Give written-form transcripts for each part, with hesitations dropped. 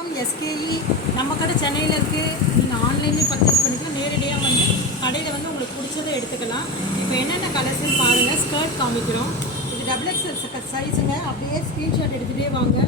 எஸ்கேஇ நம்ம கடை சென்னையில் இருக்குது. நீங்கள் ஆன்லைன்லேயே பர்ச்சேஸ் பண்ணிக்கலாம். நேரடியாக வந்து கடையில் வந்து உங்களுக்கு பிடிச்சதை எடுத்துக்கலாம். இப்போ என்னென்ன கலர்ஸ்ன்னு பாருங்கள். ஸ்கர்ட் காமிக்கிறோம். இது XXL சைஸுங்க. அப்படியே ஸ்க்ரீன்ஷாட் எடுத்துகிட்டே வாங்க.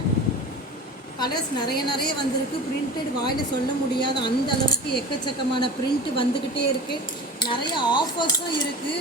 கலர்ஸ் நிறைய வந்திருக்கு. பிரிண்டட் வாயில் சொல்ல முடியாத அந்த அளவுக்கு எக்கச்சக்கமான பிரிண்ட் வந்துக்கிட்டே இருக்குது. நிறைய ஆஃபர்ஸும் இருக்குது.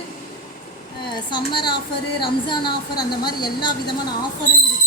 சம்மர் ஆஃபரு, ரம்ஜான் ஆஃபர், அந்த மாதிரி எல்லா விதமான ஆஃபரும் இருக்குது.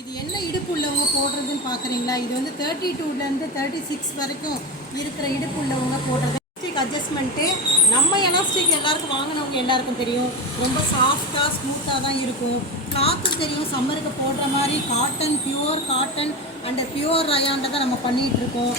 இது என்ன இடுப்பு உள்ளவங்க போடுறதுன்னு பார்க்குறீங்களா? இது வந்து 32லேருந்து 36 வரைக்கும் இருக்கிற இடுப்பு உள்ளவங்க போடுறது. எலாஸ்டிக் அட்ஜஸ்ட்மெண்ட்டு நம்ம எலாஸ்டிக் எல்லாருக்கும் வாங்கினவங்க எல்லாருக்கும் தெரியும். ரொம்ப சாஃப்டாக ஸ்மூத்தாக தான் இருக்கும். கிளாத்தும் தெரியும். சம்மருக்கு போடுற மாதிரி cotton, pure cotton and pure ரயான்ல தான் நம்ம பண்ணிகிட்ருக்கோம்.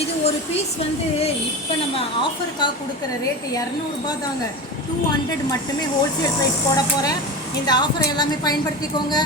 இது ஒரு பீஸ் வந்து இப்போ நம்ம ஆஃபருக்காக கொடுக்குற ரேட்டு 200 ரூபா தாங்க. 200 மட்டுமே ஹோல்சேல் ப்ரைஸ் போட போகிறேன். இந்த ஆஃபரை எல்லாமே பயன்படுத்திக்கோங்க.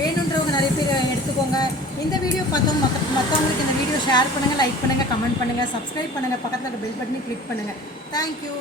வேணுன்றவங்க நிறைய பேர் எடுத்துக்கோங்க. இந்த வீடியோ பார்த்தவங்க மற்றவங்களுக்கு இந்த வீடியோ ஷேர் பண்ணுங்கள், லைக் பண்ணுங்கள், கமெண்ட் பண்ணுங்கள், சப்ஸ்கிரைப் பண்ணுங்கள், பக்கத்தில் பெல் பட்டனை கிளிக் பண்ணுங்கள். தேங்க்யூ.